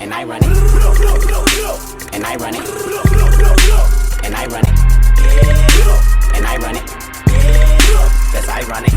And I run it. And I run it. And I run it. And I run it. Yes, I run it.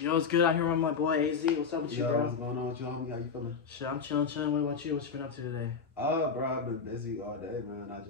Yo, it's good out here with my boy AZ. What's up with you, bro? What's going on with you, homie? How you feeling? Shit, I'm chilling. What about you? What you been up to today? Bro, I've been busy all day, man. I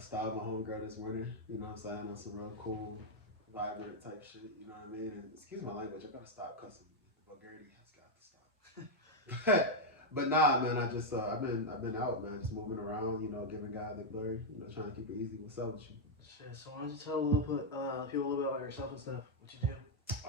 styled my homegirl this morning, you know what I'm saying, on some real cool, vibrant type shit, you know what I mean? And excuse my language, I gotta stop cussing. The vulgarity has got to stop. But nah, man, I've been out, man, just moving around, you know, giving God the glory, you know, trying to keep it easy. What's up with you? Shit, so why don't you tell people a little bit about yourself and stuff, what you do?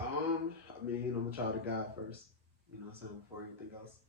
I'm a child of God first, you know what I'm saying, before anything else.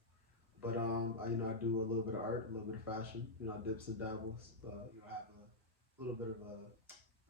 But I do a little bit of art, a little bit of fashion, you know, dips and dabbles. I have a little bit of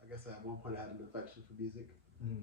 I guess at one point I had an affection for music,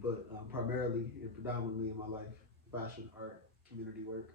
but primarily and predominantly in my life, fashion, art, community work,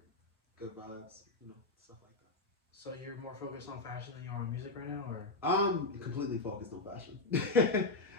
good vibes, you know, stuff like that. So you're more focused on fashion than you are on music right now, or? I'm completely focused on fashion.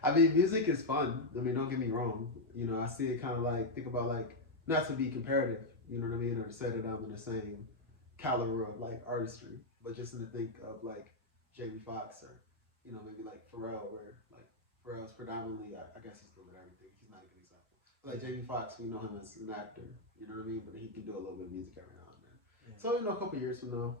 I mean, music is fun. I mean, don't get me wrong. You know, I see it kind of like, think about like, not to be comparative, you know what I mean, or to say that I'm in the same caliber of like artistry, but just in the think of like Jamie Foxx or, you know, maybe like Pharrell, where like Pharrell's predominantly, I guess he's good with everything. He's not a good example. Like Jamie Foxx, we know him as an actor, you know what I mean, but he can do a little bit of music every now and then. Yeah. So, you know, a couple years from now,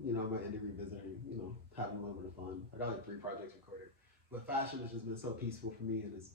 you know, I might end up revisiting, you know, having a little bit of fun. I got like 3 projects recorded, but fashion has just been so peaceful for me, and it's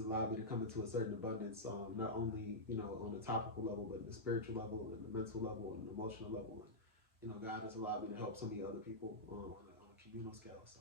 allowed me to come into a certain abundance, not only, you know, on the topical level, but the spiritual level and the mental level and the emotional level. And, you know, God has allowed me to help so many other people on a communal scale. So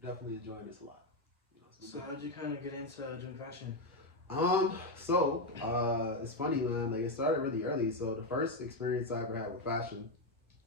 definitely enjoying this a lot. You know, so how did you kind of get into doing fashion? It's funny, man. Like, it started really early. So the first experience I ever had with fashion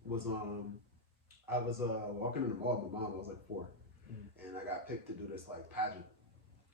was I was walking in the mall with my mom. I was like 4, and I got picked to do this like pageant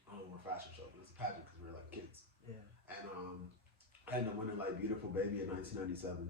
or fashion show. It was a pageant because we were like kids. Yeah. And I ended up winning like Beautiful Baby in 1997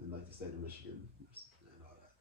in like the state of Michigan and all that.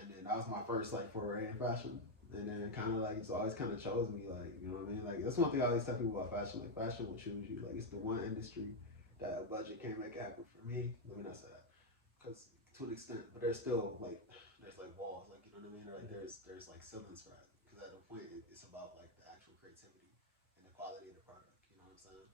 And then that was my first like foray in fashion. And then it kind of like, it's always kind of chose me, like, you know what I mean? Like, that's one thing I always tell people about fashion. Like, fashion will choose you. Like, it's the one industry that a budget can't make it happen for me. Let me not say that, because to an extent, but there's still like, there's like walls, like, you know what I mean? Or like there's like ceilings for that, because at a point it's about like the actual creativity and the quality of the product. You know what I'm saying?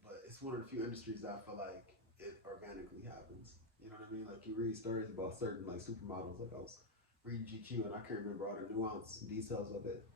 But it's one of the few industries that I feel like it organically happens. You know what I mean? Like, you read stories about certain like supermodels. Like, I was reading GQ and I can't remember all the nuance details of it,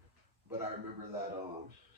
but I remember that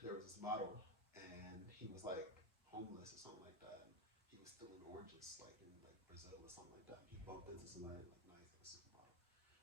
there was this model and he was like homeless or something like that. And he was stealing oranges like in like Brazil or something like that. And he bumped into somebody like, nice, like a supermodel.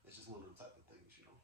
It's just one of them type of things, you know.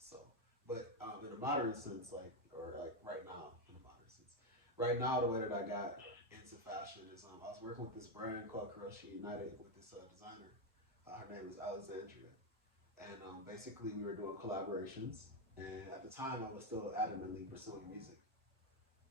So, but in a modern sense, like, or like right now, in a modern sense, right now the way that I got into fashion is I was working with this brand called Kuroshi United with this designer. Her name is Alexandria. And basically we were doing collaborations, and at the time I was still adamantly pursuing music.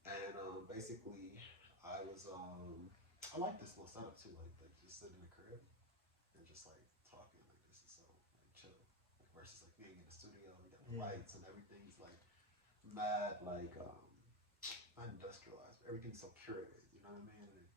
And basically I was I like this little setup too, like just sitting in the crib and just like talking, like this is so like chill, like versus like being in the studio. We got the lights and everything's like mad, like not industrialized, but everything's so curated, you know what I mean? And,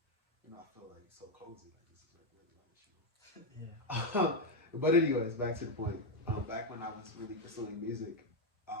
you know, I feel like so cozy, like this is like really nice, you know. Yeah. But anyways, back to the point. Back when I was really pursuing music, I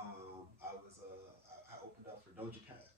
opened up for Doja Cat,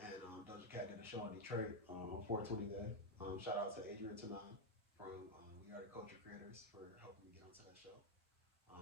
and Doja Cat did a show in Detroit on 420 Day. Shout out to Adrian Tanan from We Are the Culture Creators for helping me get onto that show.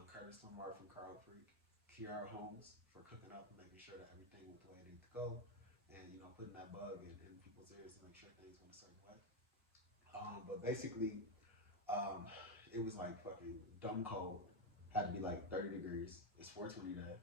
Curtis Lamar from Carl Freak, Kiara Holmes for cooking up and making sure that everything went the way it needed to go, and you know, putting that bug in people's ears to make sure things went a certain way. But basically, it was like fucking dumb cold. Had to be like 30 degrees. It's 420 Day.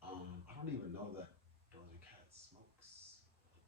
I don't even know that Doja Cat smokes.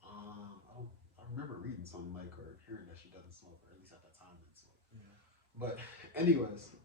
I remember reading something like, or hearing that she doesn't smoke, or at least at that time didn't smoke. Yeah. But anyways,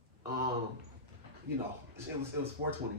you know, it was 420.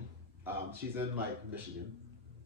She's in like Michigan.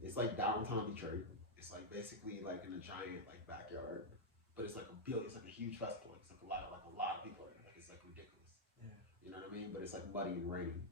It's like downtown Detroit. It's like basically like in a giant like backyard, but it's like it's like a huge festival. It's like a lot of people are there. Like, it's like ridiculous. Yeah. You know what I mean? But it's like muddy and raining,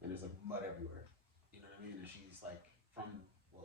and there's like mud everywhere. You know what I mean? And she's like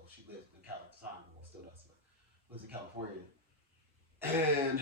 she lived in California, well, still does, but lives in California. And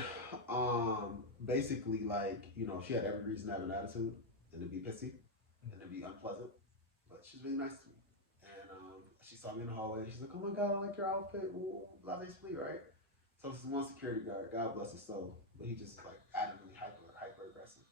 basically, like, you know, she had every reason to have an attitude and to be pissy and to be unpleasant, but she's really nice to me. And she saw me in the hallway. She's like, "Oh my god, I like your outfit." Ooh, blah blah split, right? So this is one security guard. God bless his soul, but he just like adamantly hyper aggressive.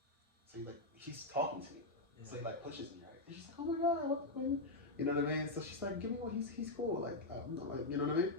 So he like he's talking to me, so he like pushes me, right? And she's like, "Oh my god, what the fuck?" You know what I mean? So she's like, "Give me what he's cool." Like, like, you know what I mean?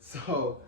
So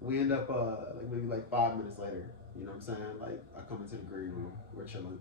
we end up like maybe like 5 minutes later. You know what I'm saying? Like I come into the green room, we're chilling,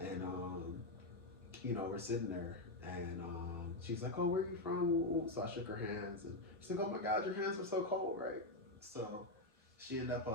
and you know, we're sitting there, and she's like, "Oh, where are you from?" So I shook her hands, and she's like, "Oh my God, your hands are so cold, right?" So she ended up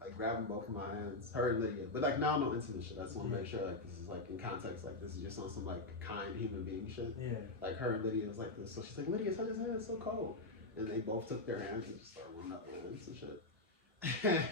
like grabbing both of my hands, her and Lydia, but like now no intimate shit. I just want to make sure like this is like in context, like this is just on some like kind human being shit. Yeah. Like her and Lydia was like this, so she's like, "Lydia, touch his hand, it's so cold," and they both took their hands and just started warming up their hands and shit,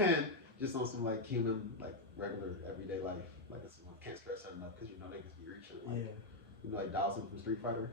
and just on some like human, like regular everyday life. Like it's, I can't stress that enough because you know niggas be reaching like. Yeah. You know, like Dawson from Street Fighter.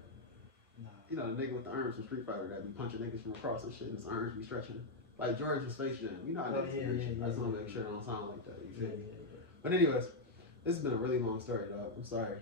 Nah. You know, the nigga with the arms from Street Fighter that be punching niggas from across and shit, and his arms be stretching. Like George from Space Jam. You know how niggas be reaching. I just want to make sure it don't sound like that. You feel me? But anyways, this has been a really long story, dog. I'm sorry.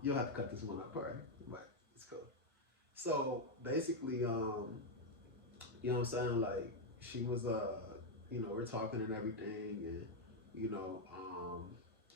You'll have to cut this one up, alright? But it's cool. So basically, you know what I'm saying? Like she was, you know, we're talking and everything, and you know,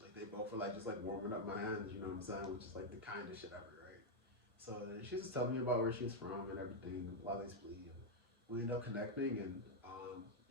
like they both were like just like warming up my hands, you know what I'm saying? Which is like the kindest shit ever, right? So then she was just telling me about where she's from and everything, while they split. And we ended up connecting, and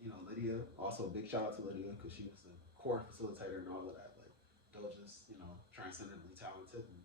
you know, Lydia, also big shout out to Lydia because she was the core facilitator and all of that. Like Doja's, you know, transcendently talented and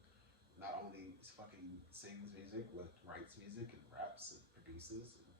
not only fucking sings music, but writes music and raps and produces and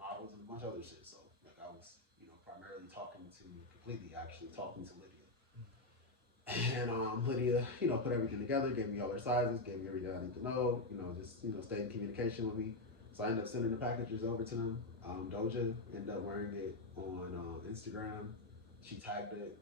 models and a bunch of other shit. So like I was, you know, primarily completely actually talking to Lydia. And Lydia, you know, put everything together, gave me all her sizes, gave me everything I need to know, you know, just, you know, stayed in communication with me. So I ended up sending the packages over to them. Doja ended up wearing it on Instagram. She tagged it.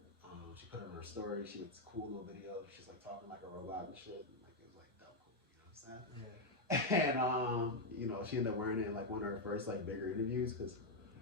She put it on her story. She makes a cool little video. She's like talking like a robot and shit. And like it was like dumb cool, you know what I'm saying? Yeah. And you know, she ended up wearing it in like one of her first like bigger interviews because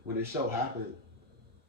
when this show happened,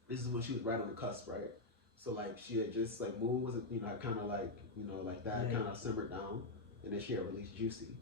this is when she was right on the cusp, right? So like she had just like Mood was, you know, kind of like, you know, like that kind of simmered down, and then she had released Juicy,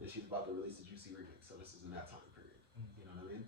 and she's about to release the Juicy remix. So this is in that time period, you know what I mean?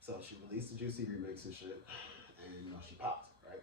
So she released the Juicy remix and shit, and you know she popped, right?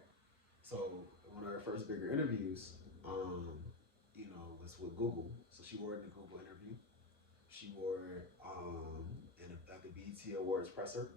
So one of her first bigger interviews, you know, was with Google. So she wore it in the Google interview. She wore it at the BET Awards presser.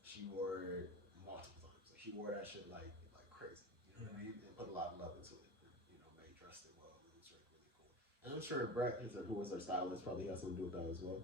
She wore it multiple times. Like she wore that shit like crazy. You know what I mean? And put a lot of love into it. And, you know, May dressed it well. It was like really cool. And I'm sure Brett, who was her stylist, probably has something to do with that as well.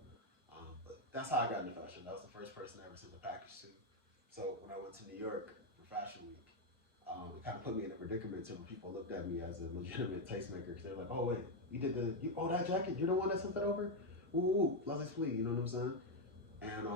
But that's how I got into fashion. That was the first person I ever sent a package to. So when I went to New York for Fashion Week, it kind of put me in a predicament to when people looked at me as a legitimate tastemaker. Because they're like, "Oh wait, that jacket? You're the one that sent that over? Ooh, let's flee." You know what I'm saying? And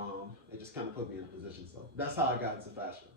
it just kind of put me in a position. So that's how I got into fashion.